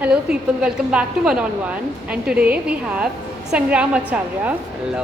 Hello, people. Welcome back to One on One. And today we have Sangram Acharya. Hello.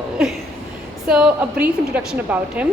So, a brief introduction about him.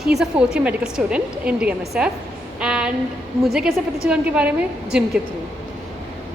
He's a fourth year medical student in DMSF. And मुझे कैसे पता चला उनके बारे में? Gym के through.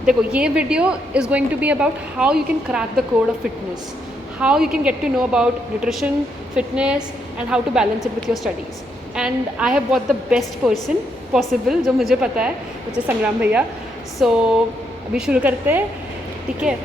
देखो, ये video is going to be about how you can crack the code of fitness, how you can get to know about nutrition, fitness, and how to balance it with your studies. And I have brought the best person possible जो मुझे पता है, which is संग्राम भैया. So अभी शुरू करते हैं, ठीक है.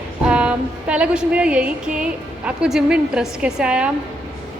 पहला क्वेश्चन मेरा यही कि आपको जिम में इंटरेस्ट कैसे आया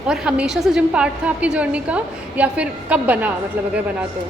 और हमेशा से जिम पार्ट था आपकी जर्नी का या फिर कब बना, मतलब अगर बना तो.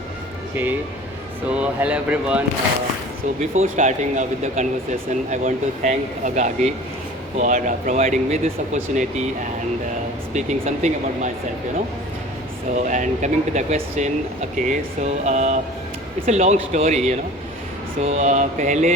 Okay. So hello everyone. So before starting with the conversation, I want to thank Agagi for providing me this opportunity and speaking something about myself. So and coming to the question, okay. So it's a long story. So पहले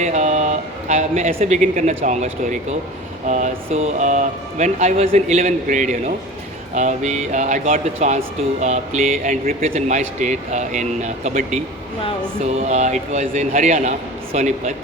मैं ऐसे begin करना चाहूँगा story को. So when I was in 11th grade, I got the chance to play and represent my state in Kabaddi. Wow. So it was in Haryana, Sonipat.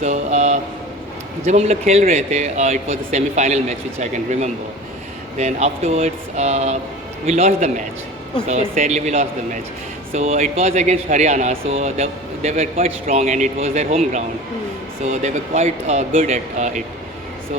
So जब हम लोग खेल रहे थे, it was the semi-final match which I can remember. Then afterwards we lost the match. Okay. So sadly we lost the match. So it was against Haryana. So they were quite strong and it was their home ground. So they were quite good at it. So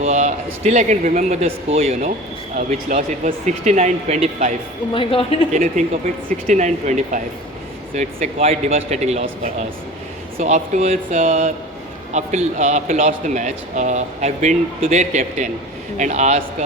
still I can remember the score, which lost. It was 69-25. Oh my god. Can you think of it? 69-25. So it's a quite devastating loss for us. So afterwards, after lost the match, I've been to their captain and asked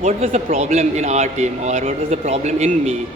what was the problem in our team or what was the problem in me,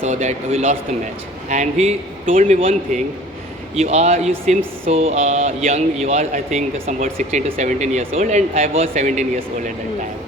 so that we lost the match. And he told me one thing. You seem so young. You are, I think, somewhat 16 to 17 years old, and I was 17 years old at that time.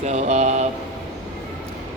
So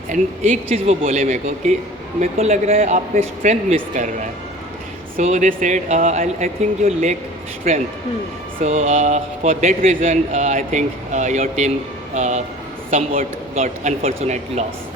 and एक चीज़ वो बोले मेरे को कि मेरे को लग रहा है आप में स्ट्रेंथ मिस कर रहा है. So they said I think you lack strength. So for that reason I think your team somewhat got unfortunate loss.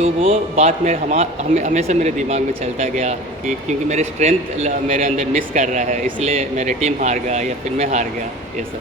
तो वो बात हमेशा मेरे दिमाग में चलता गया कि क्योंकि मेरे स्ट्रेंथ मेरे अंदर मिस कर रहा है, इसलिए मेरे टीम हार गया या फिर मैं हार गया, ये सब.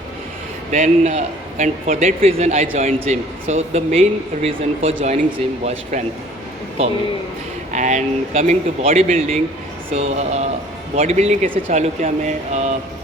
Then and for that reason I joined gym. So the main reason for joining gym was strength for me. And coming to bodybuilding, so bodybuilding कैसे चालू किया मैं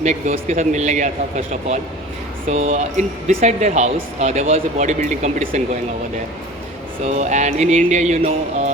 एक दोस्त के साथ मिलने गया था first of all. So in beside their house there was a bodybuilding competition going over there. So and in India,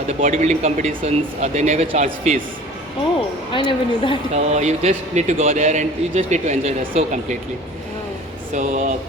the bodybuilding competitions they never charge fees. Oh, I never knew that. So you just need to go there and you just need to enjoy the show completely. Wow. So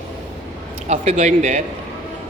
after going there,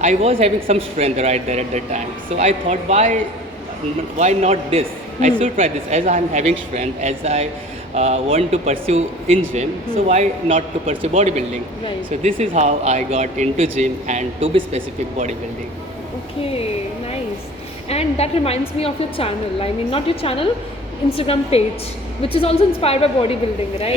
I was having some strength right there at that time. So I thought, why not this? I should try this as I'm having strength, as I want to pursue in gym. So why not to pursue bodybuilding? Right. So this is how I got into gym and to be specific bodybuilding. Okay, nice. And that reminds me of your channel. I mean, not your channel, Instagram page, which is also inspired by bodybuilding, right?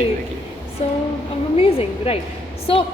Exactly. So amazing, right? So,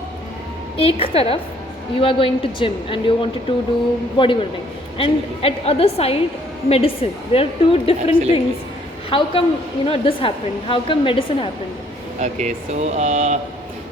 एक तरफ you are going to gym and you wanted to do bodybuilding, and at other side medicine. There are two different Absolutely. things. How come this happened? How come medicine happened? Okay, so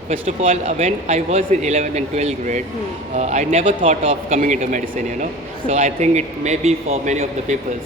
first of all, when I was in 11th and 12th grade, I never thought of coming into medicine, So I think it may be for many of the peoples.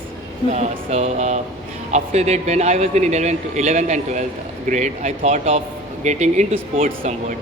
So after that, when I was in 11th and 12th grade, I thought of getting into sports somewhat.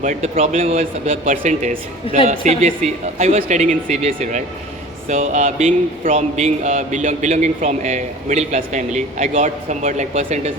But the problem was the percentage. The CBSE, I was studying in CBSE, right? So belonging from a middle class family, I got somewhat like percentage.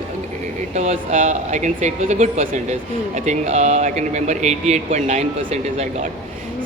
It was I can say it was a good percentage. I think I can remember 88.9% I got.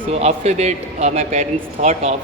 So after that, my parents thought of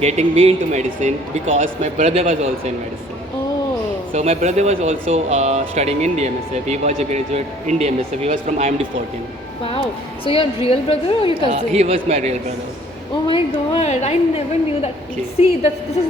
getting me into medicine because my brother was also in medicine. Oh. So my brother was also studying in DMSF. He was a graduate in DMSF. He was from IMD 14. Wow. So your real brother or your cousin? He was my real brother. Oh my god, I never knew that. Okay. See, this is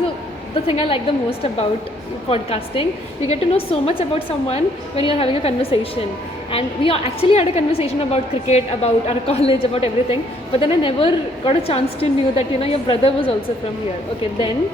the thing I like the most about podcasting. You get to know so much about someone when you're having a conversation. And we actually had a conversation about cricket, about our college, about everything. But then I never got a chance to know that, your brother was also from here. Okay, then.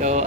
So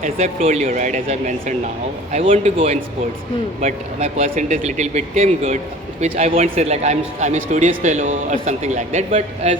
as I've told you, right, as I mentioned now, I want to go in sports, but my percentage little bit came good, which I won't say like I'm a studious fellow or something like that. But as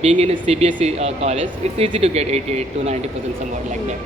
being in a CBSE college, it's easy to get 88 to 90% somewhat like that.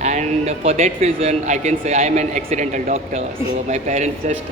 And for that reason, I can say I'm an accidental doctor. So my parents just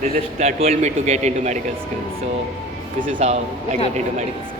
they just told me to get into medical school. So this is how I got into medical school.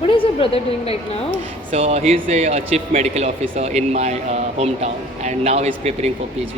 What is your brother doing right now? So he's a chief medical officer in my hometown, and now he's preparing for PG.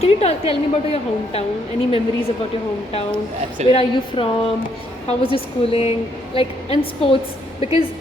Can you tell me about your hometown? Any memories about your hometown? Absolutely. Where are you from? How was your schooling? Like, and sports, because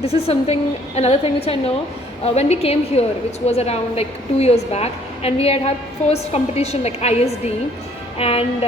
this is something, another thing which I know. When we came here, which was around like 2 years back, and we had our first competition like ISD, and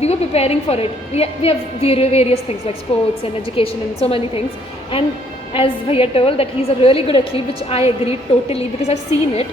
we were preparing for it. We have various things like sports and education and so many things. And as Bhaiya told that he's a really good athlete, which I agree totally because I've seen it.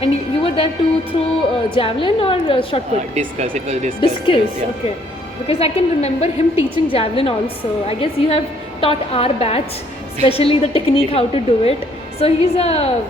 And you were there to throw javelin or shot put? Discus, it was discus. Discus, Yeah. okay. Because I can remember him teaching javelin also. I guess you have taught our batch, especially the technique how to do it. So he's a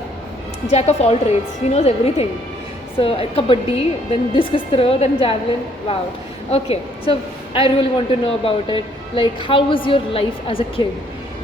jack of all trades. He knows everything. So kabaddi, then discus throw, then javelin. Wow. Okay. So I really want to know about it. Like, how was your life as a kid?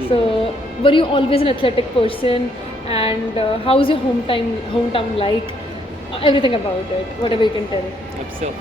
So were you always an athletic person? And how is your hometown like? Everything about it, whatever you can tell.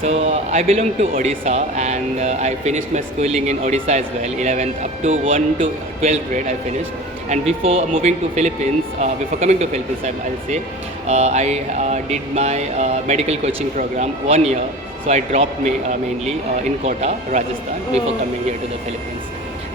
So I belong to Odisha, and I finished my schooling in Odisha as well. 11th up to 1 to 12th grade I finished. And before moving to Philippines, before coming to Philippines, I'll say I did my medical coaching program 1 year. So I dropped mainly in Kota, Rajasthan, before coming here to the Philippines.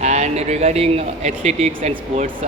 And regarding athletics and sports,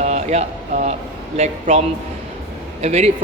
like from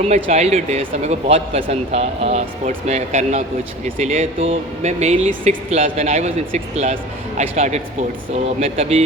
my childhood days मेरे को बहुत पसंद था sports में करना कुछ, इसीलिए तो मैं mainly 6th class, when I was in 6th class I started sports. तो मैं तभी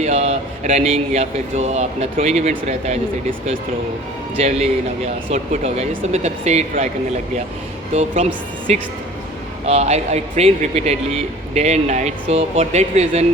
रनिंग या फिर जो अपना थ्रोइंग इवेंट्स रहता है जैसे डिस्कस थ्रो, जेवलिन हो गया, शॉट पुट हो गया, ये सब मैं तब से ही ट्राई करने लग गया. तो from 6th I trained repeatedly day and night. So for that reason,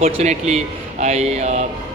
fortunately I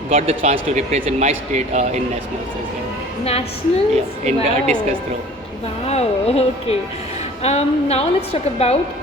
got the chance to represent my state in nationals as well. Nationals? Yeah, in Wow. discus throw. Wow, okay. Now let's talk about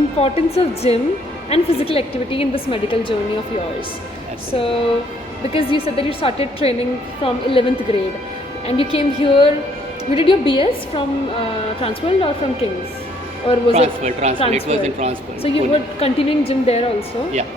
importance of gym and physical activity in this medical journey of yours. Absolutely. So, because you said that you started training from 11th grade and you came here, you did your BS from Transworld or from King's? Or was Transworld. It was in Transworld. Transworld. So you Pune. were continuing gym there also? Yeah.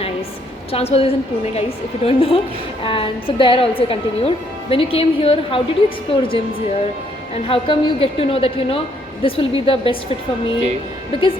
Nice. Transworld is in Pune, guys, if you don't know. And so there also continued. When you came here, how did you explore gyms here? And how come you get to know that, this will be the best fit for me? Okay. Because,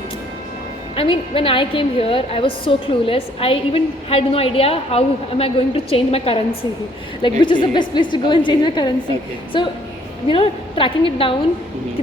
I mean, when I came here, I was so clueless. I even had no idea how am I going to change my currency. Like, which is the Okay. best place to go and change my currency. Okay. So, tracking it down,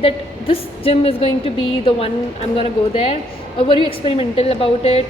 that this gym is going to be the one I'm going to go there. Or were you experimental about it?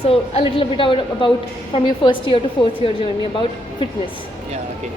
So a little bit about from your first year to fourth year journey about fitness. Yeah, okay.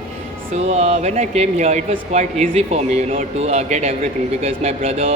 So when I came here, it was quite easy for me, to get everything because my brother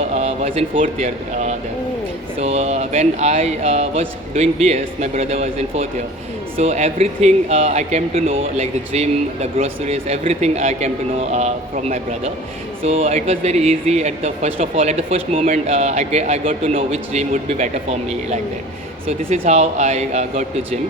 was in 4th year there. okay. So when I was doing BS, my brother was in 4th year. So everything I came to know, like the gym, the groceries, everything I came to know from my brother. So it was very easy at the first moment I got to know which gym would be better for me like that. So this is how I got to gym.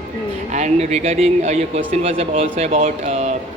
And regarding your question was also about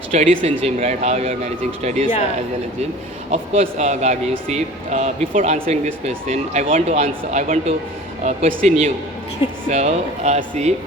studies in gym, right? How you're managing studies Yeah. as well as gym. Of course, Gagi, you see, before answering this question, I want to question you. So see,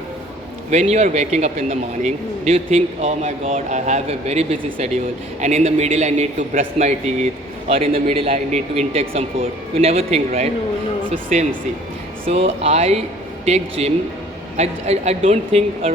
when you are waking up in the morning, do you think, oh my God, I have a very busy schedule, and in the middle I need to brush my teeth, or in the middle I need to intake some food? You never think, right? No. So same, see. So I take gym. I don't think I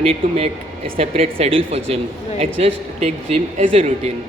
need to make a separate schedule for gym. I Right. just take gym as a routine.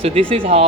So this is how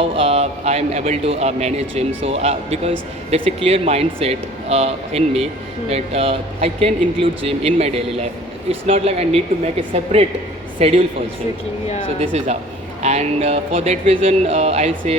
I'm able to manage gym. So because there's a clear mindset in me that I can include gym in my daily life. It's not like I need to make a separate schedule for gym. Exactly, yeah. So this is how. And for that reason, I'll say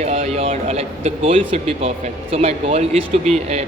the goal should be perfect. So my goal is to be a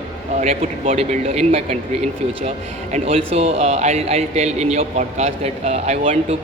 reputed bodybuilder in my country in future. And also I'll tell in your podcast that I want to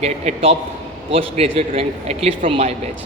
get a top postgraduate rank, at least from my batch.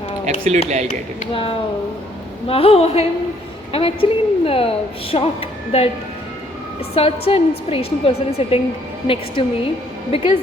Wow. Absolutely, I'll get it. Wow. Wow. I'm actually in shock that such an inspirational person is sitting next to me, because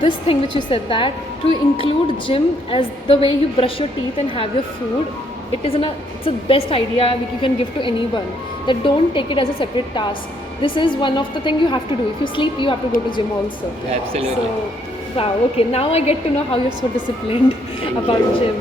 this thing which you said, that to include gym as the way you brush your teeth and have your food, it's the best idea you can give to anyone. That don't take it as a separate task. This is one of the things you have to do. If you sleep, you have to go to gym also. Absolutely. So, wow. Okay, now I get to know how you're so disciplined about gym.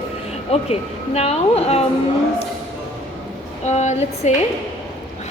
Okay, now let's say,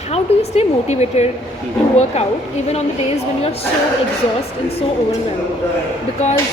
how do you stay motivated to work out even on the days when you're so exhausted and so overwhelmed? Because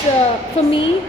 for me,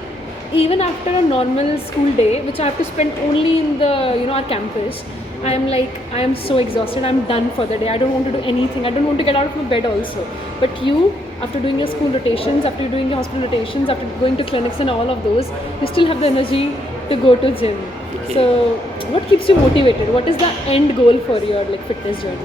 even after a normal school day, which I have to spend only in the our campus, I am so exhausted. I'm done for the day. I don't want to do anything. I don't want to get out of my bed also. But you, after doing your school rotations, after doing your hospital rotations, after going to clinics and all of those, you still have the energy to go to gym. Okay. So, what keeps you motivated? What is the end goal for your fitness journey?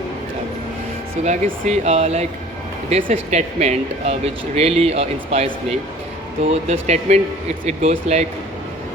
So, guys, see, there's a statement which really inspires me. So, the statement it goes like,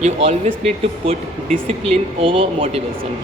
you always need to put discipline over motivation.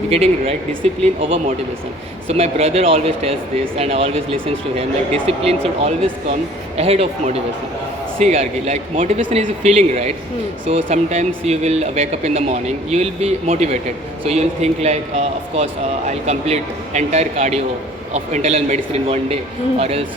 You're getting it, right? Discipline over motivation. So my brother always tells this, and I always listens to him. Like, discipline should always come ahead of motivation. See, Gargi, like, motivation is a feeling, right? So sometimes you will wake up in the morning, you will be motivated. So you'll think like, of course, I'll complete entire cardio of internal medicine in one day, or else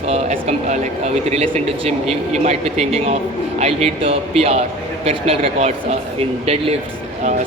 with relation to gym, you might be thinking of, I'll hit the PR, personal records in deadlifts,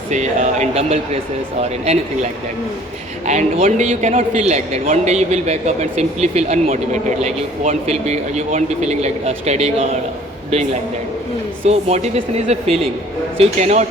in dumbbell presses or in anything like that. And one day you cannot feel like that. One day you will wake up and simply feel unmotivated, like you won't be feeling like studying or doing like that. So motivation is a feeling. So you cannot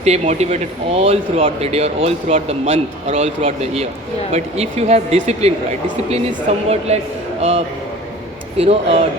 stay motivated all throughout the day or all throughout the month or all throughout the year. Yeah. But if you have discipline, right? Discipline is somewhat like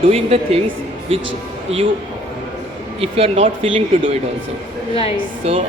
doing the things which if you are not feeling to do it also. Right. So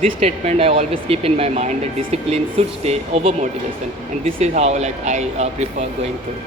this statement I always keep in my mind, that discipline should stay over motivation, and this is how I prefer going through.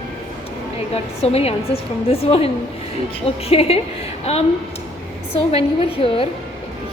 I got so many answers from this one. Okay. So when you were here,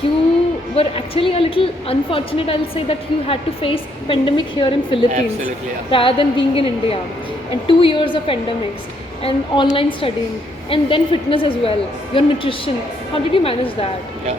you were actually a little unfortunate, I'll say, that you had to face pandemic here in Philippines. Absolutely, yeah. Rather than being in India, and 2 years of pandemics and online studying, and then fitness as well, your nutrition. How did you manage that? Yeah.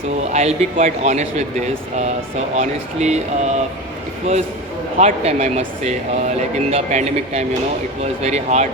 So I'll be quite honest with this. So honestly, it was hard time, I must say. Like in the pandemic time, it was very hard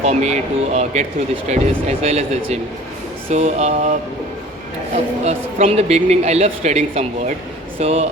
for me to get through the studies as well as the gym. So from the beginning, I love studying somewhat. So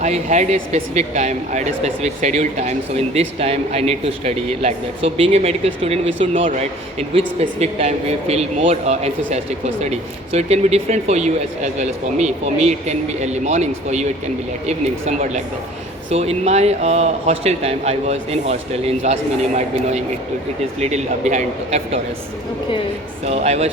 I had a specific time, I had a specific scheduled time. So in this time, I need to study like that. So being a medical student, we should know, right, in which specific time we feel more enthusiastic for study. So it can be different for you as well as for me. For me, it can be early mornings. For you, it can be late evenings, somewhat like that. So in my hostel time, I was in hostel in Jasmine. You might be knowing it. It is little behind F Torres. Okay. So I was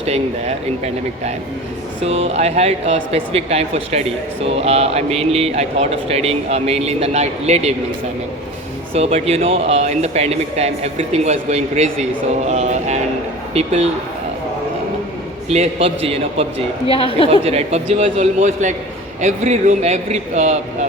staying there in pandemic time. So I had a specific time for study. So I thought of studying mainly in the night, late evenings. I mean. So but in the pandemic time, everything was going crazy. So and people play PUBG. PUBG. Yeah. PUBG, right? PUBG was almost like every room, every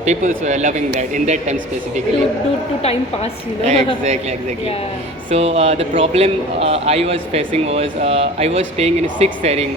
people were loving that in that time specifically. To time pass, Exactly. Yeah. So the problem I was facing was I was staying in a 6 sharing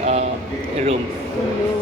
room.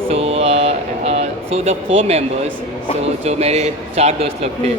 So the 4 members, so जो मेरे 4 दोस्त लोग थे,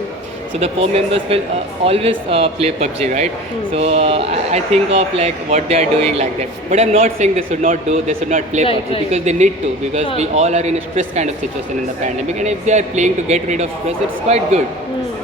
so the 4 members will always play PUBG, right? So I think of like what they are doing like that. But I'm not saying they should not play Right, PUBG, right. because they need to, because we all are in a stress kind of situation in the pandemic, and if they are playing to get rid of stress, it's quite good.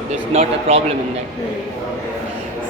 There's not a problem in that.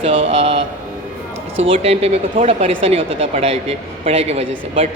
So वो time पे मेरे को थोड़ा परेशानी होता था पढ़ाई के वजह से, but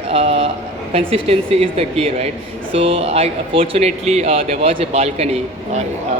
consistency is the key, right? So fortunately there was a balcony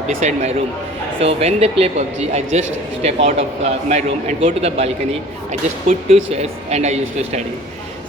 beside my room. So when they play PUBG, I just step out of my room and go to the balcony. I just put 2 chairs and I used to study.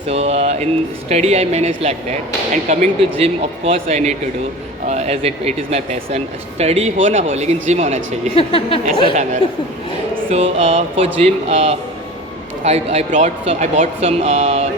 So in study I manage like that, and coming to gym, of course I need to do as it is my passion. Study हो ना हो, लेकिन gym होना चाहिए. ऐसा था मेरा. So for gym I bought some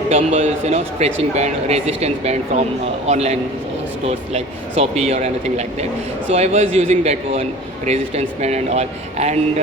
dumbbells, you know, stretching band, resistance band from online stores like Shopee or anything like that. So I was using that one resistance band and all. And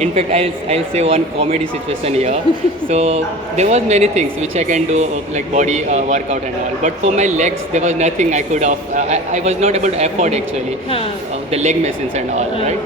in fact, I'll say one comedy situation here. So there was many things which I can do, like body workout and all. But for my legs, there was nothing I could have. I was not able to afford actually the leg machines and all, right?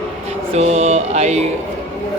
So I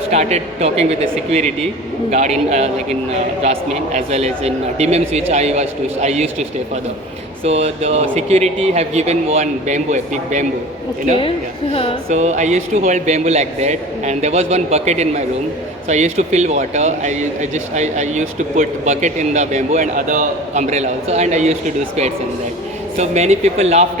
started talking with the security guard in Jasmine as well as in DMMs, which I used to stay further. So the security have given one bamboo, a big bamboo, you know. Yeah. So I used to hold bamboo like that, and there was one bucket in my room. So I used to fill water. I used to put bucket in the bamboo and other umbrella also, and I used to do squats in that. So many people laughed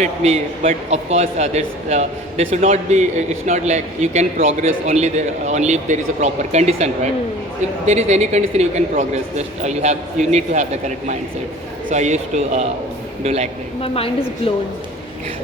at me, but of course, there should not be. It's not like you can progress only if there is a proper condition, right? If there is any condition, you can progress. Just you need to have the correct mindset. So I used to do like that. My mind is blown.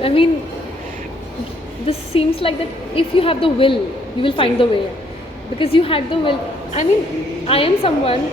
I mean, this seems like that if you have the will, you will find the way. Because you had the will. I mean, I am someone,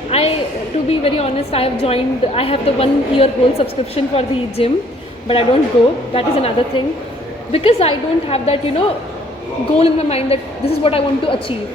to be very honest, I have the 1 year gold subscription for the gym, but I don't go. That is another thing. Because I don't have that, goal in my mind that this is what I want to achieve.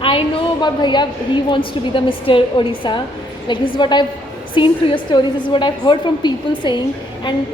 I know about Bhaiya, he wants to be the Mr. Odisha. Like, this is what I've seen through your stories, this is what I've heard from people saying, and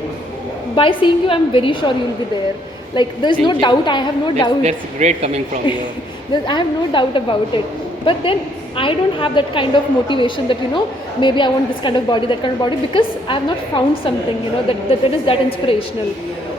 by seeing you, I'm very sure you'll be there. Like, there's no doubt, I have no doubt. That's great coming from you. I have no doubt about it. But then, I don't have that kind of motivation that, maybe I want this kind of body, that kind of body, because I have not found something, that is that inspirational.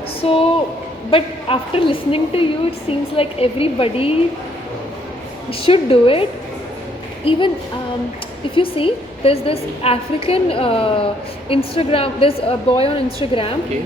So, but after listening to you, it seems like everybody should do it. Even if you see, there's this African Instagram, there's a boy on Instagram. Okay.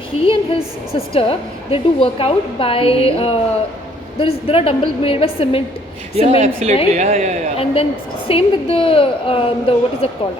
He and his sister, they do workout by there are dumbbells made by cement, absolutely, right? yeah. And then same with the what is it called?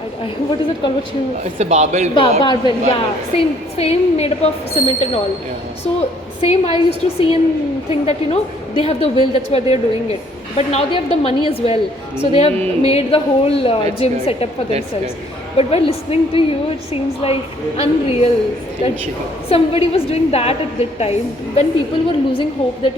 What is it called? It's a barbell. Barbell, yeah. Same made up of cement and all. Yeah. So same I used to see and think that they have the will, that's why they're doing it. But now they have the money as well. So they have made the whole gym good. setup for That's themselves. good. But by listening to you, it seems like unreal that Thank you. somebody was doing that at that time when people were losing hope that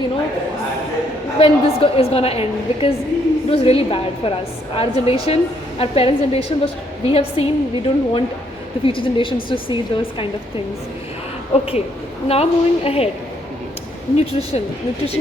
when this is gonna end, because it was really bad for us. Our generation, our parents' generation we have seen. We don't want the future generations to see those kind of things. Okay, now moving ahead. Nutrition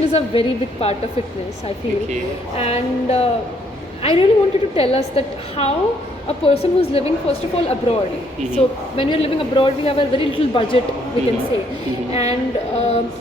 is a very big part of fitness, I feel. Okay. And I really wanted to tell us that how a person who's living, first of all, abroad. So when we're living abroad, we have a very little budget, we can say. And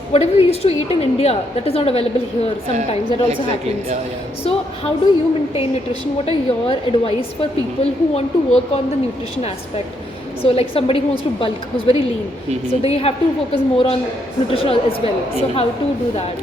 whatever we used to eat in India, that is not available here sometimes. That also happens. Yeah. So how do you maintain nutrition? What are your advice for people who want to work on the nutrition aspect? So like somebody who wants to bulk, who's very lean, so they have to focus more on nutrition as well. So how to do that?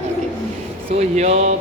So here,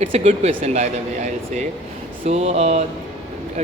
it's a good question, by the way, I'll say. So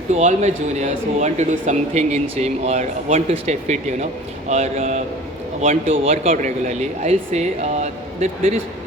to all my juniors who want to do something in gym or want to stay fit, or want to work out regularly, I'll say that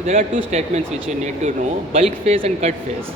there are two statements which you need to know: bulk phase and cut phase.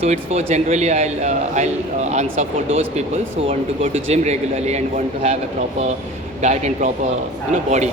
So it's for generally I'll answer for those people who want to go to gym regularly and want to have a proper diet and proper body.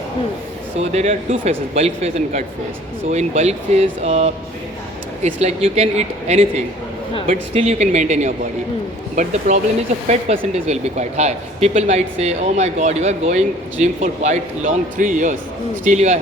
So there are two phases: bulk phase and cut phase. So in bulk phase, it's like you can eat anything, but still you can maintain your body. But the problem is the fat percentage will be quite high. People might say, "Oh my God, you are going gym for quite long, 3 years. Still you are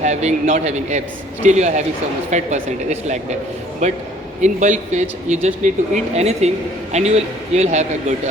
not having abs. Still you are having so much fat percentage." It's like that. But in bulk phase, you just need to eat anything, and you will have a good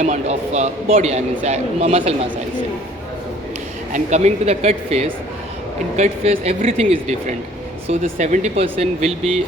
amount of body. I mean, muscle mass, I'll say. And coming to the cut phase, in cut phase everything is different. So the 70% will be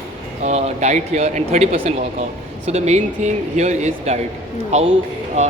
diet here and 30% workout. So the main thing here is diet. How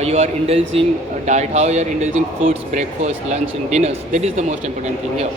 you are indulging diet, how you are indulging foods, breakfast, lunch and dinners. That is the most important thing here.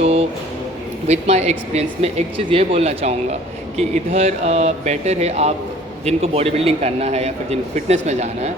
So with my experience, मैं एक चीज़ ये बोलना चाहूँगा कि इधर better है आप जिनको बॉडी बिल्डिंग करना है या फिर जिनको फिटनेस में जाना है,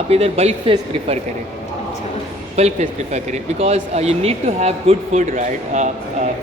आप इधर बल्क फेज प्रीफर करें. बल्क फेस्ट प्रीफर करें, because you need to have good food right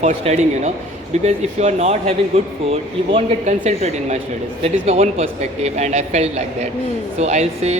for studying, you know, because if you are not having good food, you won't get concentrated in my studies. That is my own perspective, and I felt like that. So I'll say,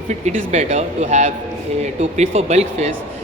if it is better to have to prefer bulk fest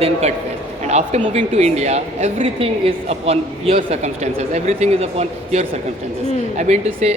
than cut fest. And after moving to India, everything is upon your circumstances. Everything is upon your circumstances. I mean to say,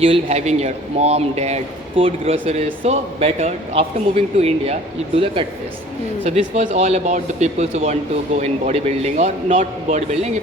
you will be having your mom, dad, food, groceries. So better after moving to India, you do the cut fest. So this was all about the people who want to go in bodybuilding or not bodybuilding,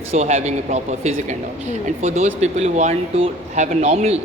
if so having a proper physique and all. And for those people who want to have a normal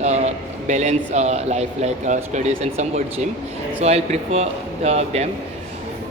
balanced life like studies and somewhat gym, so I'll prefer them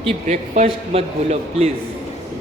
कि breakfast मत भूलो please.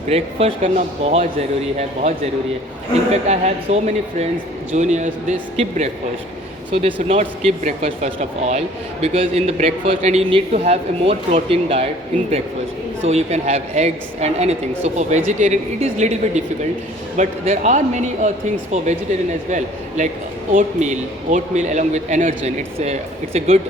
Breakfast करना बहुत ज़रूरी है, बहुत ज़रूरी है. In fact I have so many friends juniors, they skip breakfast. So they should not skip breakfast first of all, because in the breakfast, and you need to have a more protein diet in breakfast. So you can have eggs and anything. So for vegetarian, it is little bit difficult, but there are many things for vegetarian as well, like oatmeal along with Energen. It's a good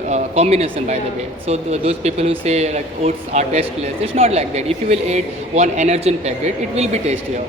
combination, by the way. So those people who say like oats are tasteless, it's not like that. If you will add one Energen packet, it will be tastier.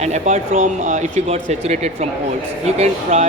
And apart from if you got saturated from oats, you can try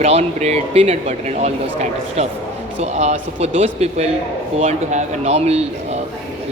brown bread, peanut butter and all those kind of stuff. So for those people who want to have a normal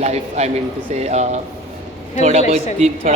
life, I mean to say थोड़ा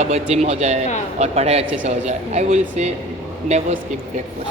बहुत gym हो जाए और पढ़ाई अच्छे से हो जाए, I will say never skip breakfast.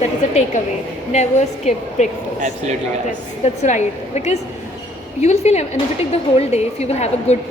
That is a takeaway. Never skip breakfast. Absolutely, guys. That's right. Because you will feel energetic the whole day if you will have a good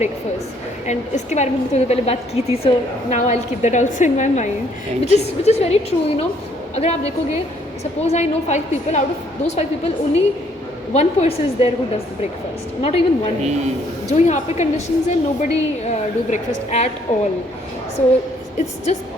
breakfast. And इसके बारे में मैं थोड़ी पहले बात की थी, so now I'll keep that also in my mind. Which is very true, you know. अगर आप देखोगे, suppose I know 5 people, out of those 5 people, only one person is there who does the breakfast. Not even one. जो यहाँ पे conditions है, nobody do breakfast at all. So it's just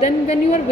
then when you are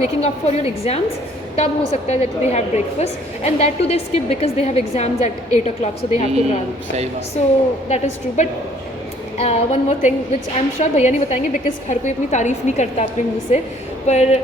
waking up for your exams, तब हो सकता है that they have breakfast, and that too they skip because they have exams at 8 o'clock, so they have to run. सही बात. So that is true. But one more thing which I'm sure भैया नहीं बताएंगे, because हर कोई अपनी तारीफ नहीं करता अपने मुँह से, पर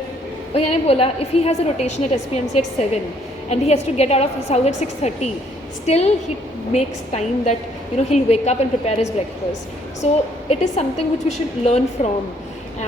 भैया ने बोला if he has a rotation at SPMC at 7 and he has to get out of his house at 6:30, still he makes time that he'll wake up and prepare his breakfast. So it is something which we should learn from.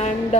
And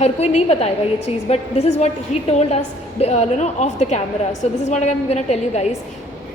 हर कोई नहीं बताएगा ये चीज़, but this is what he told us off the camera. So this is what I'm gonna tell you guys.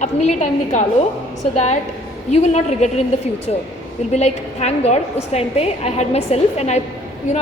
अपने लिए time निकालो so that you will not regret it in the future. You'll be like, thank God उस time पे I had myself and I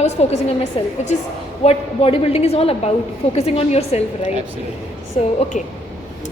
was focusing on myself, which is what bodybuilding is all about, focusing on yourself, right? Absolutely. So okay,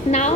now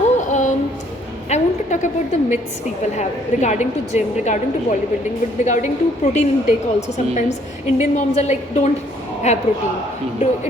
I want to talk about the myths people have regarding to gym, regarding to bodybuilding, but regarding to protein intake also. Sometimes Indian moms are like, don't have protein,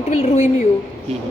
it will ruin you.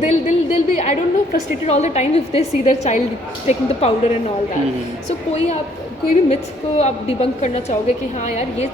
They'll be, I don't know, frustrated all the time if they see their child taking the powder and all that. So कोई भी myth को आप debunk करना चाहोगे कि हाँ यार ये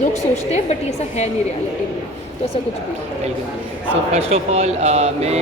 लोग सोचते हैं बट ये ऐसा है नहीं रियलिटी में, तो ऐसा कुछ भी. बिल्कुल. सो फर्स्ट ऑफ ऑल मैं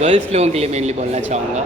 गर्ल्स लोगों के लिए मेनली बोलना चाहूँगा.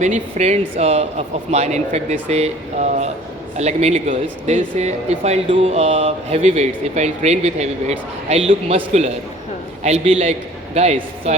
Many friends of mine, in fact, they say, like mainly girls, they'll say if I'll do heavy weights, if I'll train with heavy weights, I'll look muscular. I'll be like guys, so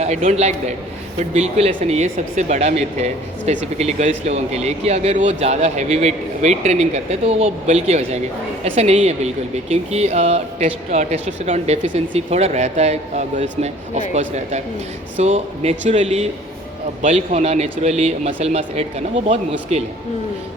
I don't like that. But बिल्कुल ऐसा नहीं. ये सबसे बड़ा myth है specifically girls लोगों के लिए कि अगर वो ज़्यादा हैवी वेट ट्रेनिंग करते हैं तो वो बल्कि हो जाएंगे. ऐसा नहीं है बिल्कुल भी, क्योंकि टेस्टोस्टेरोन डेफिशिएंसी थोड़ा रहता है गर्ल्स में, ऑफ कोर्स रहता है. सो नेचुरली बल्क होना, नेचुरली मसल मास ऐड करना वो बहुत मुश्किल है.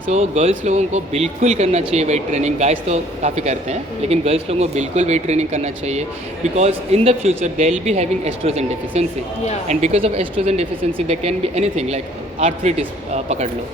सो गर्ल्स लोगों को बिल्कुल करना चाहिए वेट ट्रेनिंग. गाइस तो काफ़ी करते हैं, लेकिन गर्ल्स लोगों को बिल्कुल वेट ट्रेनिंग करना चाहिए, because in the future they will be having estrogen deficiency, and because of estrogen deficiency they can be anything like arthritis पकड़ लो.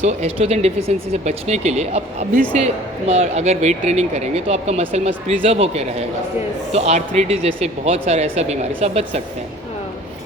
सो एस्ट्रोजन डेफिशिएंसी से बचने के लिए आप अभी से अगर वेट ट्रेनिंग करेंगे तो आपका मसल मास प्रिजर्व होकर रहेगा. तो आर्थराइटिस जैसे बहुत सारे ऐसा बीमारी से आप बच सकते हैं.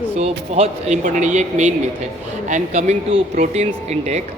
सो बहुत इंपॉर्टेंट है, ये एक मेन मिथ है. And coming to proteins intake,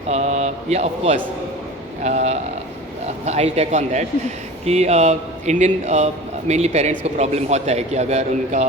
या of course I take on that कि इंडियन मेनली पेरेंट्स को प्रॉब्लम होता है कि अगर उनका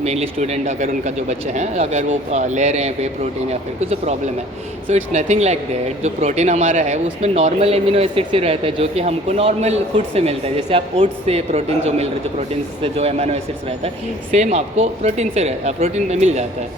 मेनली स्टूडेंट अगर उनका जो बच्चे हैं अगर वो ले रहे हैं वे प्रोटीन या फिर कुछ जो प्रॉब्लम है, so it's nothing like that. जो प्रोटीन हमारा है वो उसमें नॉर्मल एमिनो एसिड से रहता है जो कि हमको नॉर्मल फूड से मिलता है। जैसे आप ओट्स से प्रोटीन जो मिल रहा है, जो प्रोटीन से जो एमिनो एसिड्स रहता है सेम आपको प्रोटीन में मिल जाता है।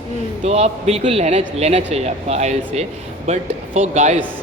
तो आप बिल्कुल लेना चाहिए आपको आयल से, but for guys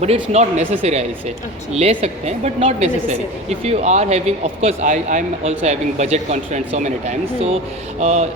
but it's not necessary oil से। ले सकते हैं but not necessary. If you are having, of course I am also having budget constant so many times. So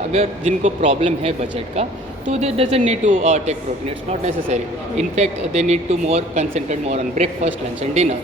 अगर जिनको प्रॉब्लम है बजट का तो they doesn't need to take protein, it's not necessary. In fact they need to more concentrate more on breakfast, lunch and dinner.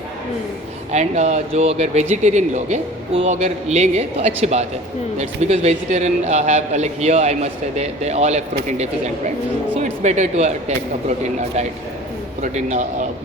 And जो अगर vegetarian लोग हैं वो अगर लेंगे तो अच्छी बात है। That's because vegetarian have like here I must say they all have protein deficient, right? So it's better to take a protein diet, protein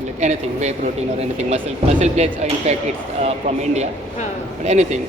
like anything, whey protein or anything, muscle plates, in fact it's from India, but anything.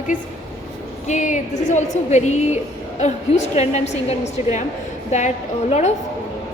Because this is also very a huge trend I'm seeing on Instagram, that a lot of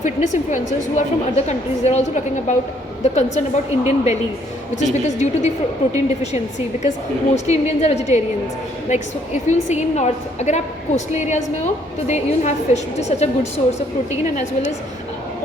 fitness influencers who are from other countries, they're also talking about the concern about Indian belly, which is because due to the protein deficiency, because mostly Indians are vegetarians. Like, so if you'll see in north, agar aap coastal areas mein ho to you'll have fish, which is such a good source of protein, and as well as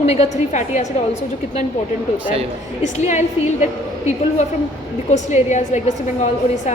omega-3 fatty acid also, जो कितना important होता है। इसलिए I feel that people who are from the coastal areas like West Bengal, Orissa,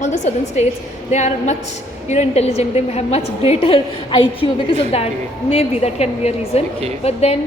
all the southern states, they are much intelligent, they have much greater IQ because of that. Maybe that can be a reason. But then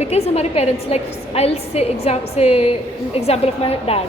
because हमारे parents, like I'll say example of my dad,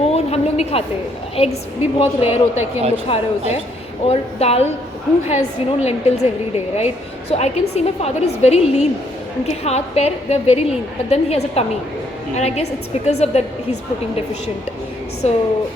वो हम लोग नहीं खाते, eggs भी बहुत rare होता है कि हम लोग खा रहे होते हैं, और दाल who has lentils every day, right? So I can see my father is very lean, उनके हाथ पैर they're very lean, but then he has a tummy, and I guess it's because of that he's protein deficient. So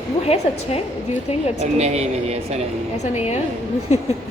वो है सच है? Do you think that's true? नहीं ऐसा नहीं है।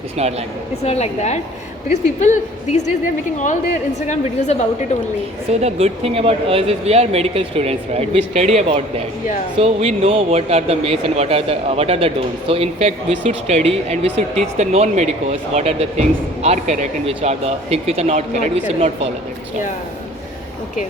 It's not like that. It's not like that, because people these days they're making all their Instagram videos about it only. So the good thing about us is we are medical students, right? We study about that. Yeah. So we know what are the myths and what are the don'ts. So in fact we should study and we should teach the non-medicos what are the things are correct and which are the things which are not correct. We should not follow that. So. Yeah. Okay.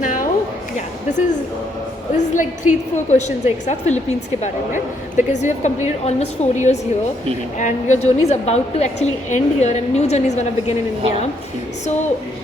Now, yeah, this is like 3-4 questions एक साथ Philippines के बारे में, because you have completed almost 4 years here, and your journey is about to actually end here, and new journey is going to begin in India. So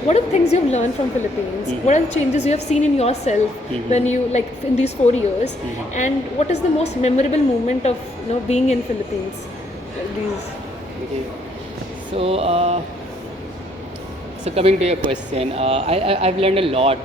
what are the things you have learned from Philippines? What are the changes you have seen in yourself when you, like, in these 4 years, and what is the most memorable moment of being in Philippines? So coming to your question, I've learned a lot.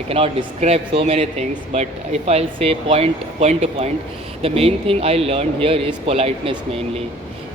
I cannot describe so many things, but if I'll say point to point, the main thing I learned here is politeness mainly.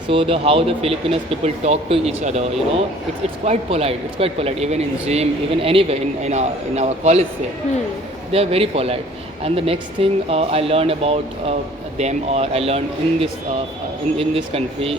So how the Filipinos people talk to each other, it's quite polite. It's quite polite. Even in gym, even anywhere in our college they are very polite. And the next thing I learned about them, or I learned in this country,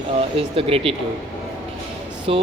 is the gratitude. So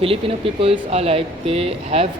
Filipino peoples are like, they have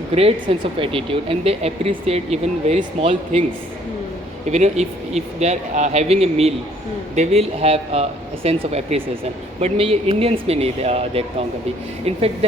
a great sense of attitude and they appreciate even very small things. Even if they are having a meal, they will have a sense of appreciation. But मैं ये Indians में नहीं देखता हूँ कभी. In fact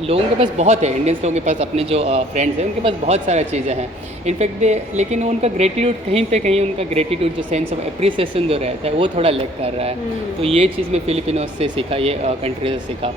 लोगों के पास बहुत है, इंडियंस लोगों के पास अपने जो फ्रेंड्स हैं उनके पास बहुत सारी चीज़ें हैं इनफैक्ट लेकिन उनका ग्रेटिट्यूड कहीं उनका ग्रेटिट्यूड जो सेंस ऑफ एप्रिसिएशन जो रहता है वो थोड़ा लैक कर रहा है। तो ये चीज़ मैं फिलिपिनोस से सीखा, ये कंट्री से सीखा।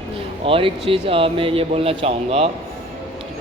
और एक चीज़ मैं ये बोलना चाहूँगा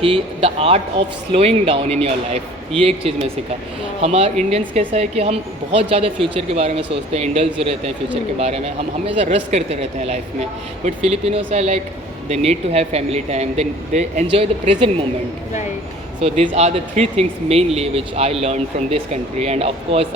कि the art of slowing down in your life, ये एक चीज़ मैं सीखा। हमारे इंडियंस कैसा है कि हम बहुत ज़्यादा फ्यूचर के बारे में सोचते हैं, इंडल्स जो रहते हैं फ्यूचर के बारे में, हम हमेशा रश करते रहते हैं लाइफ में। But Filipinos are like they need to have family time, then they enjoy the present moment. Right. So these are the three things mainly which I learned from this country, and of course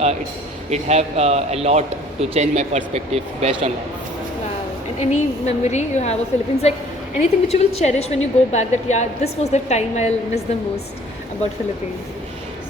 it have a lot to change my perspective based on life. Wow. And any memory you have of Philippines, like anything which you will cherish when you go back, that yeah, this was the time I'll miss the most about Philippines?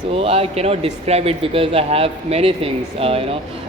So I cannot describe it because I have many things.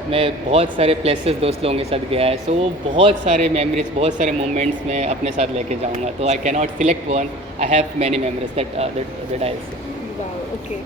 मैं बहुत सारे places दोस्त लोगों के साथ गया है, सो बहुत सारे मेमोरीज, बहुत सारे मोमेंट्स मैं अपने साथ लेके जाऊँगा। तो I cannot select one, I have many memories that I से। Wow, okay.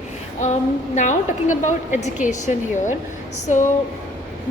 Now talking about education here, so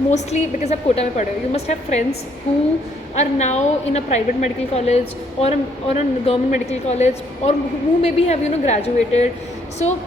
mostly because आप कोटा में पढ़े हो, you must have friends who are now in a private medical college or a government medical college, or who maybe have graduated. So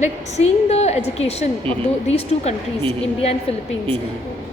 like seeing the education of these two countries, India and Philippines,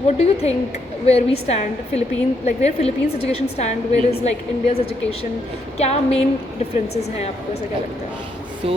what do you think where we stand? Where Philippines education stand, where is like India's education? क्या main differences हैं आपको ऐसा क्या लगता है? So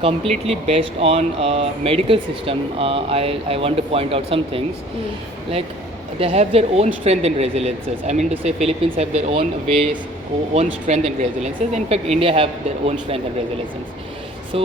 completely based on medical system, I want to point out some things. Like they have their own strength and resiliences. I mean to say Philippines have their own ways, own strength and resiliences. In fact, India have their own strength and resiliences. So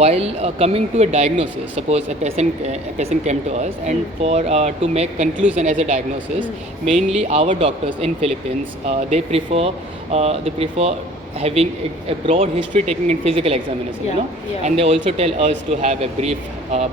while coming to a diagnosis, suppose a patient came to us, and for to make conclusion as a diagnosis, mainly our doctors in Philippines, they prefer having a broad history taking and physical examination, you know, and they also tell us to have a brief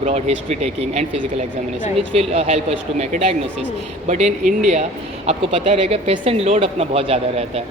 broad history taking and physical examination, which will help us to make a diagnosis. But in India, आपको पता रहेगा patient load अपना बहुत ज़्यादा रहता है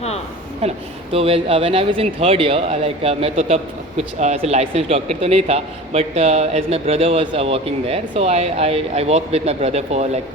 ना. तो when I was in third year, like मैं तो तब कुछ ऐसे लाइसेंस डॉक्टर तो नहीं था, but as my brother was working there, so I work with my brother for like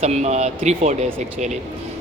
some 3-4 days actually.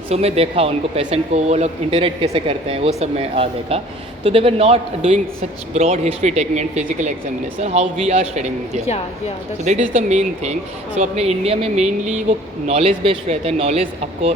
सो मैं देखा उनको पेशेंट को वो लोग इंटरेक्ट कैसे करते हैं, वो सब मैं देखा. तो they were not doing such broad history taking and physical examination how we are studying here. So that is the main thing. So अपने इंडिया में मेनली वो नॉलेज बेस्ड रहता है. नॉलेज आपको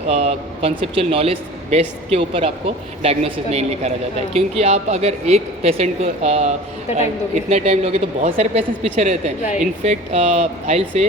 कॉन्सेप्चुअल नॉलेज बेस के ऊपर आपको diagnosis mainly करा जाता है, क्योंकि आप अगर एक पेशेंट को इतना टाइम लोगे तो बहुत सारे पेशेंट्स पीछे रहते हैं. In fact I will say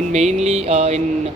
in mainly in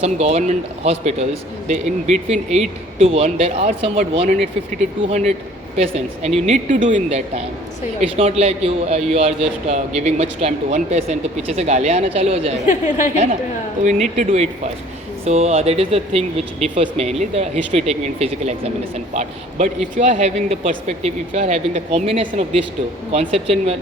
some government hospitals, they in between 8 to 1 there are somewhat 150 to 200 patients, and you need to do in that time. It's not like you are just giving much time to one patient, तो पीछे से गालियाँ आना चालू हो जाएगा, है ना. तो we need to do it first. So that is the thing which differs mainly, the history taking and physical examination part. But if you are having the perspective, if you are having the combination of these two, conceptual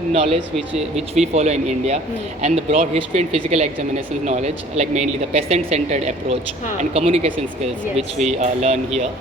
knowledge which we follow in India, and the broad history and physical examination knowledge, like mainly the patient-centered approach and communication skills which we learn here,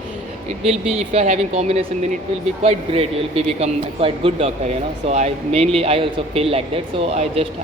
it will be, if you are having combination, then it will be quite great. You will become a quite good doctor, you know. So I also feel like that. So I just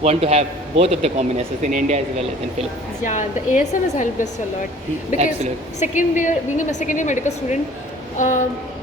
want to have both of the combinations in India as well as in Philippines. Yeah, the ASM has helped us a lot. Because being a second year medical student,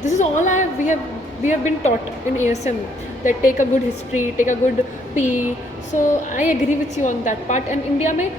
this is all we have been taught in ASM, that take a good history, take a good PE. So I agree with you on that part. And India में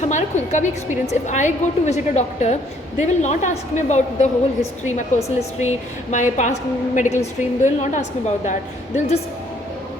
हमारा खुद का भी experience, if I go to visit a doctor, they will not ask me about the whole history, my personal history, my past medical history. They will not ask me about that.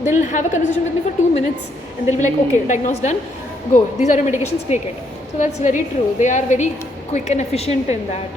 They'll have a conversation with me for 2 minutes, and they'll be like, okay, diagnosed, done, go, these are your medications, take it. So that's very true. They are very quick and efficient in that.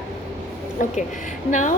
Okay, now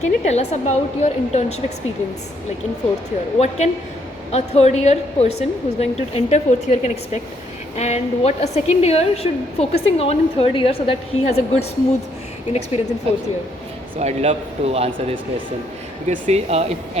can you tell us about your internship experience, like in 4th year? What can a 3rd year person who's going to enter 4th year can expect, and what a 2nd year should focusing on in 3rd year so that he has a good smooth experience in 4th year? So I'd love to answer this question, because see, if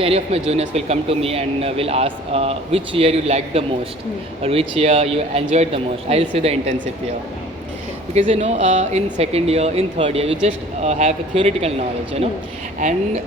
any of my juniors will come to me and will ask which year you liked the most or which year you enjoyed the most, I'll say the intensive year. Because you know, in 2nd year, in 3rd year, you just have a theoretical knowledge, you know, and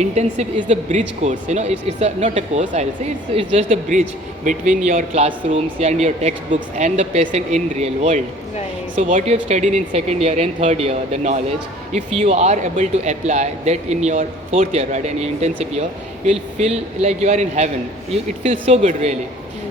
intensive is the bridge course, you know. It's not a course, I'll say. It's just a bridge between your classrooms and your textbooks and the patient in real world. Right. So what you have studied in 2nd year and 3rd year, the knowledge, if you are able to apply that in your 4th year, right, in your intensive year, you'll feel like you are in heaven. It feels so good, really.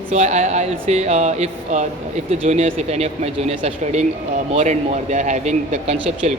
So I'll say, if the juniors, if any of my juniors are studying more and more, they are having the conceptual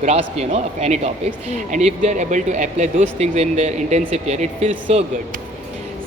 grasp, you know, of any topics, and if they are able to apply those things in their intensive year, it feels so good.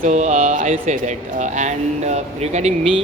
So I'll say that. And regarding me,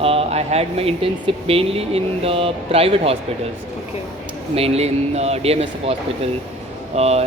I had my internship mainly in the private hospitals. Okay. Mainly in DMSF hospital,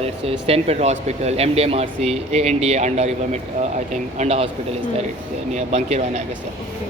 let's say St. Peter Hospital, MDMRC, ANDA, Anda River, I think Anda Hospital is there. It's near Bankirwan, I guess. Okay.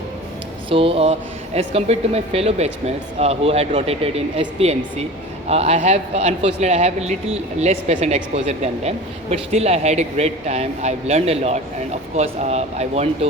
So as compared to my fellow batchmates who had rotated in SPMC, I have, unfortunately, I have a little less patient exposure than them, but still I had a great time. I've learned a lot, and of course, I want to,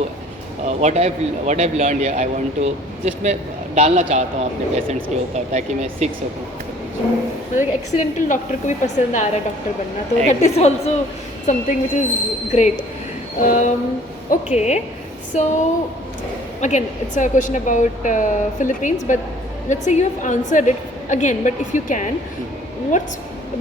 what I've learned here, I want to just मैं डालना चाहता हूँ अपने patients के ऊपर, ताकि मैं सीख सकूँ. मतलब एक्सीडेंटल डॉक्टर को भी पसंद आ रहा है डॉक्टर बनना, तो that is also something which is great. Okay, so again, it's a question about Philippines, but let's say you have answered it again, but if you can,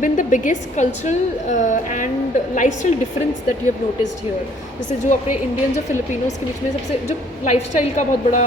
been the biggest cultural and lifestyle difference that you have noticed here? जैसे जो अपने Indians और Filipinos के बीच में सबसे जो lifestyle का बहुत बड़ा,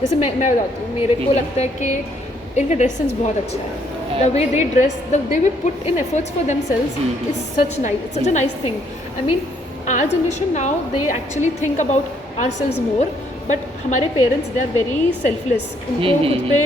जैसे मैं बताती हूँ, मेरे को लगता है कि इनका ड्रेस सेंस बहुत अच्छा है. The way they dress, the way put in efforts for themselves is such nice. It's such a nice thing. I mean, our generation now, they actually think about ourselves more. But हमारे parents they are very selfless. उनको खुद पे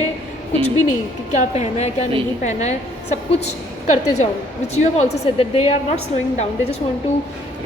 कुछ भी नहीं कि क्या पहना है क्या नहीं पहना है, सब कुछ करते जाओ. Which you have also said that they are not slowing down. They just want to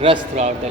rush throughout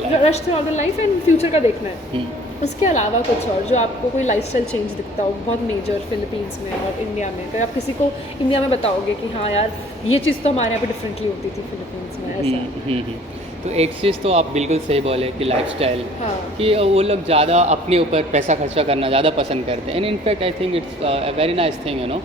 the life and future का देखना है. उसके अलावा कुछ और जो आपको कोई लाइफस्टाइल चेंज दिखता हो बहुत मेजर फिलीपींस में और इंडिया में, अगर आप किसी को इंडिया में बताओगे कि हाँ यार ये चीज़ तो हमारे यहाँ पे डिफरेंटली होती थी फिलीपींस में, ऐसा. तो एक चीज़ तो आप बिल्कुल सही बोले कि लाइफस्टाइल, हाँ. कि वो लोग ज़्यादा अपने ऊपर पैसा खर्चा करना ज़्यादा पसंद करते हैं. And in fact I think it's a very nice thing, you know.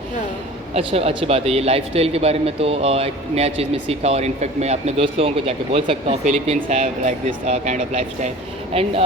अच्छी बात है ये लाइफस्टाइल के बारे में. तो एक नया चीज़ में सीखा, और इनफैक्ट मैं अपने दोस्त लोगों को जाके बोल सकता हूँ Philippines have like this kind of lifestyle. And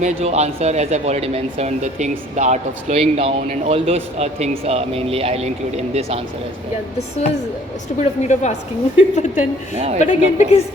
मैं जो answer as I already mention the things, the art of slowing down and all those things mainly I will include in this answer as well. Yeah, this was stupid of me of asking but then No, but it's again no because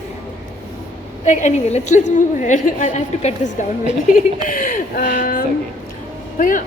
anyway let's move ahead. I have to cut this down really. भैया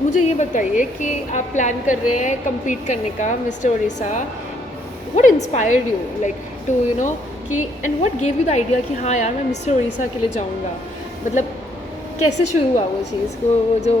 मुझे ये बताइए कि आप plan कर रहे हैं compete करने का mister Orissa. What inspired you like to you know कि and what gave you the idea कि हाँ यार मैं मिस्टर उड़ीसा के लिए जाऊँगा, मतलब कैसे शुरू हुआ वो चीज़ को, वो जो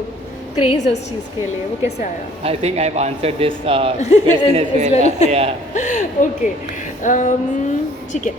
क्रेज है उस चीज़ के लिए, वो कैसे आया? I think I've answered this question as well. Yeah. Okay. ठीक है.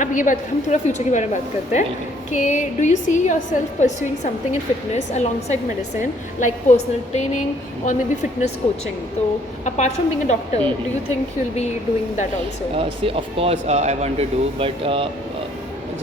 अब ये बात हम थोड़ा फ्यूचर के बारे में बात करते हैं कि do you see your self pursuing something in fitness alongside medicine like personal training और मे बी फिटनेस कोचिंग. तो apart from being a doctor do you think you will be doing that also? See, of course, I want to do, but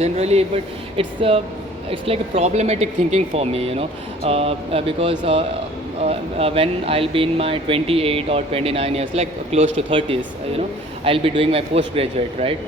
generally, but it's like a problematic thinking for me, you know, because when I'll be in my 28 or 29 years, like close to 30s, you know, I'll be doing my postgraduate, right,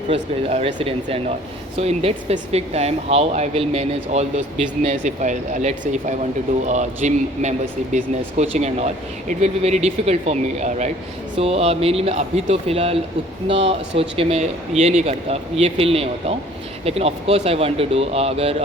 residency and all. So in that specific time, how I will manage all those business, if I let's say if I want to do gym membership business, coaching and all, it will be very difficult for me, right? So mainly मैं अभी तो फ़िलहाल उतना सोच के मैं ये नहीं करता, ये फील नहीं होता हूँ. लेकिन of course I want to do. अगर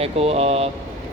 मेरे को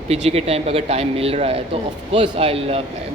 पीजी के टाइम पे अगर टाइम मिल रहा है तो ऑफ कोर्स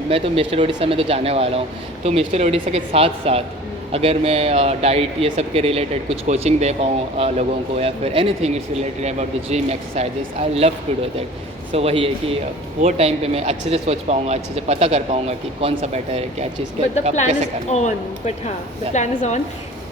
मैं तो मिस्टर ओडिशा में तो जाने वाला हूँ. तो मिस्टर ओडिशा के साथ साथ अगर मैं डाइट ये सब के रिलेटेड कुछ कोचिंग दे पाऊँ लोगों को, या फिर anything it's related about the gym exercises, I love to do that. So वही है कि वो टाइम पे मैं अच्छे से सोच पाऊँगा, अच्छे से पता कर पाऊँगा कि कौन सा बेटर है, क्या चीज़ But the कब plan कैसे is करना. on. But हाँ, the plan is on.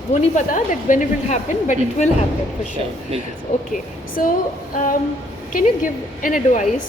वो नहीं पता that when it will happen, but it will happen for sure. बिल्कुल. Okay. So can you give an advice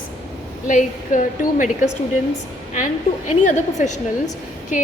like to medical students and to any other professionals कि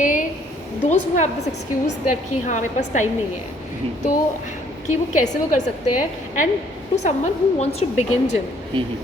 those who have this excuse that कि हाँ मेरे पास time नहीं है, तो कि वो कैसे वो कर सकते हैं, and to someone who wants to begin gym.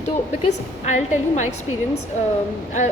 So because I'll tell you my experience,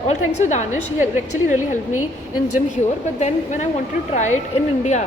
all thanks to Danish, he actually really helped me in gym here, but then when I wanted to try it in India,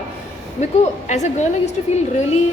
मेरे को as a girl I used to feel really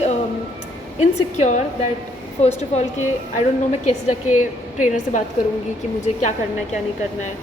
insecure that first of all कि I don't know मैं कैसे जाके trainer से बात करूँगी कि मुझे क्या करना है क्या नहीं करना है.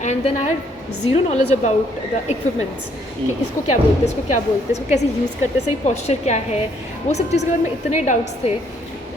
And then I had zero knowledge about the equipments कि इसको क्या बोलते हैं, इसको क्या बोलते हैं, इसको कैसे यूज़ करते हैं, सही पॉस्चर क्या है, वो सब चीज़ के बारे में इतने डाउट्स थे.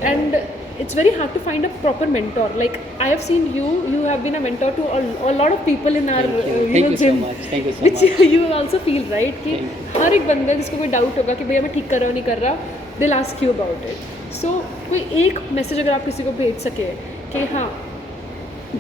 And it's very hard to find a proper mentor. Like I have seen you have been a mentor to a lot of people in our Thank you gym. so much. Thank you so which much. you also feel right कि हर एक बंदा जिसको कोई doubt होगा कि भैया मैं ठीक कर रहा हूँ नहीं कर रहा, they'll ask you about it. So कोई एक मैसेज अगर आप किसी को भेज सके कि हाँ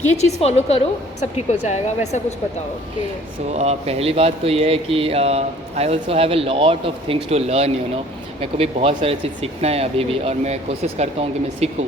ये चीज़ फॉलो करो सब ठीक हो जाएगा, वैसा कुछ बताओ कि. सो पहली बात तो ये है कि I also have a lot of things to learn, you know. मेरे को भी बहुत सारी चीज़ सीखना है अभी भी, और मैं कोशिश करता हूँ कि मैं सीखूँ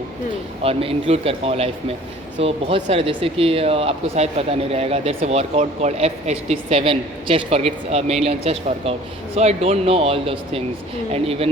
और मैं इंक्लूड कर पाऊँ लाइफ में. सो बहुत सारे, जैसे कि आपको शायद पता नहीं रहेगा, there is a workout called FHT7 chest workout, mainly on chest workout. So I don't know all those things, and even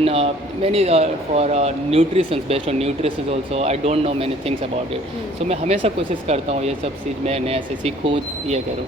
many for nutritions, based on nutritions also I don't know many things about it. So मैं हमेशा कोशिश करता हूँ ये सब चीज़ मैं नया से सीखूँ, ये करूँ.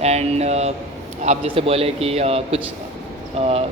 एंड आप जैसे बोले कि कुछ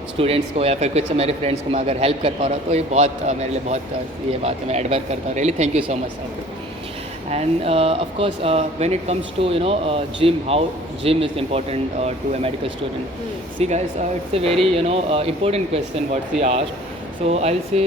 स्टूडेंट्स को या फिर कुछ मेरे फ्रेंड्स को मैं अगर हेल्प कर पा रहा हूँ तो ये बहुत मेरे लिए बहुत ये बात है, मैं एडवाइस करता हूँ. Really thank you so much sir. And of course, when it comes to gym, how gym is important to a medical student. See guys, it's a very important question what she asked. So I'll say,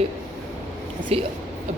see,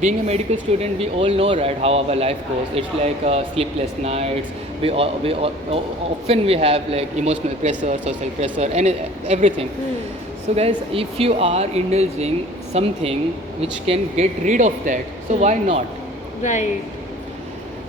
being a medical student, we all know, right, how our life goes. It's like sleepless nights. Often we have like emotional pressure, social pressure, and everything. So guys, if you are indulging something which can get rid of that, so why not? Right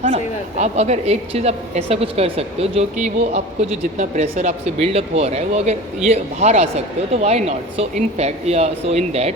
है ना? सही बात है। आप अगर एक चीज़ आप ऐसा कुछ कर सकते हो जो कि वो आपको जो जितना प्रेशर आपसे बिल्डअप हो रहा है वो अगर ये बाहर आ सकते हो तो why not. So in fact so in that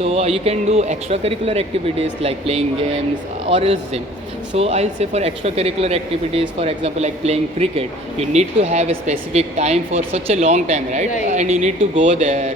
you can do extra curricular activities like playing games और else gym. So I'll say for extracurricular activities, for example, like playing cricket, you need to have a specific time for such a long time, right? Right. And you need to go there.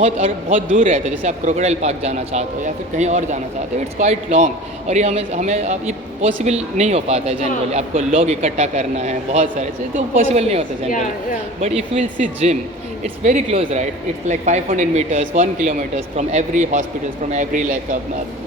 बहुत दूर रहता है. जैसे आप crocodile park जाना चाहते हो या फिर कहीं और जाना चाहते हो, इट्स क्वाइट लॉन्ग. और ये हमें अब ये पॉसिबल नहीं हो पाता है जनरली. आपको लोग इकट्ठा करना है, बहुत सारे चीज़, तो पॉसिबल नहीं होता generally. But if will see gym, it's very close, right? It's like 500 meters, 1 kilometers from every hospital, from every like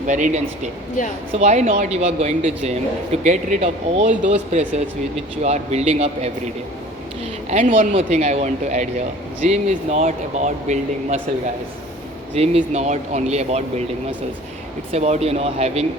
where Indians stay. Yeah. So why not you are going to gym to get rid of all those pressures which you are building up every day. And one more thing I want to add here, gym is not about building muscle, guys. Gym is not only about building muscles. It's about, you know, having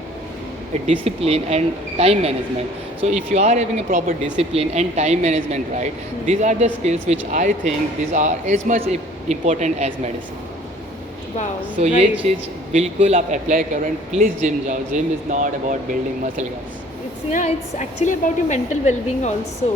a discipline and time management. So if you are having a proper discipline and time management, right, these are the skills which I think these are as much important as medicine. Wow. So ये चीज़ बिल्कुल आप apply करो and please gym जाओ. Gym is not about building muscle, guys. It's actually about your mental wellbeing also.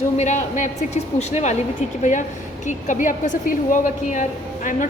जो मैं आपसे एक चीज़ पूछने वाली भी थी कि भैया कि कभी आपको ऐसा फील हुआ होगा कि यार I am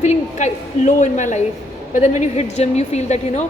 feeling low in my life, but then when you hit gym you feel that, you know,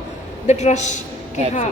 that rush कि हाँ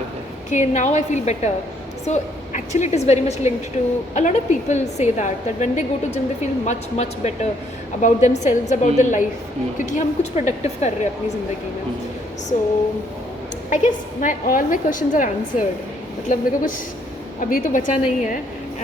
कि now I feel better. So actually it is very much linked to, a lot of people say that when they go to gym they feel much better about themselves, about their life, क्योंकि हम कुछ productive कर रहे हैं अपनी ज़िंदगी में. So I guess all my questions are answered. मतलब मेरे को कुछ अभी तो बचा नहीं है.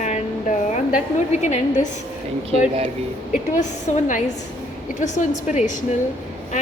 And on that note we can end this. Thank you, Gargi. It was so nice, it was so inspirational,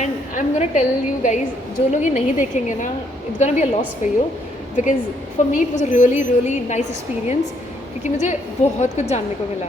and I'm gonna tell you guys, जो लोग ये नहीं देखेंगे ना, it's gonna be a loss for you. Because for me it was a really nice experience, क्योंकि मुझे बहुत कुछ जानने को मिला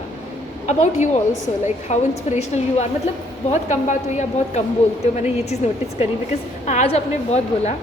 about you also, like how inspirational you are. मतलब बहुत कम बात हुई, आप बहुत कम बोलते हो, मैंने ये चीज़ नोटिस करी. बिकॉज आज आपने बहुत बोला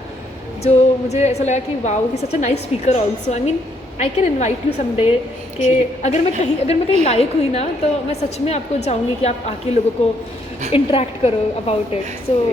जो मुझे ऐसा लगा कि wow, he such a nice speaker also. I mean I can invite you someday कि अगर मैं कहीं लायक हुई ना तो मैं सच में आपको चाहूँगी कि आप आके लोगों को इंटरेक्ट करो about it. So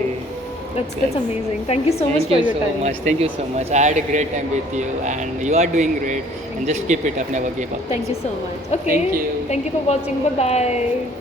That's amazing. Thank you so much for your time. Thank you so much. I had a great time with you, and you are doing great. And just keep it up, never give up. Thank you so much. Okay. Thank you. Thank you for watching. Bye bye.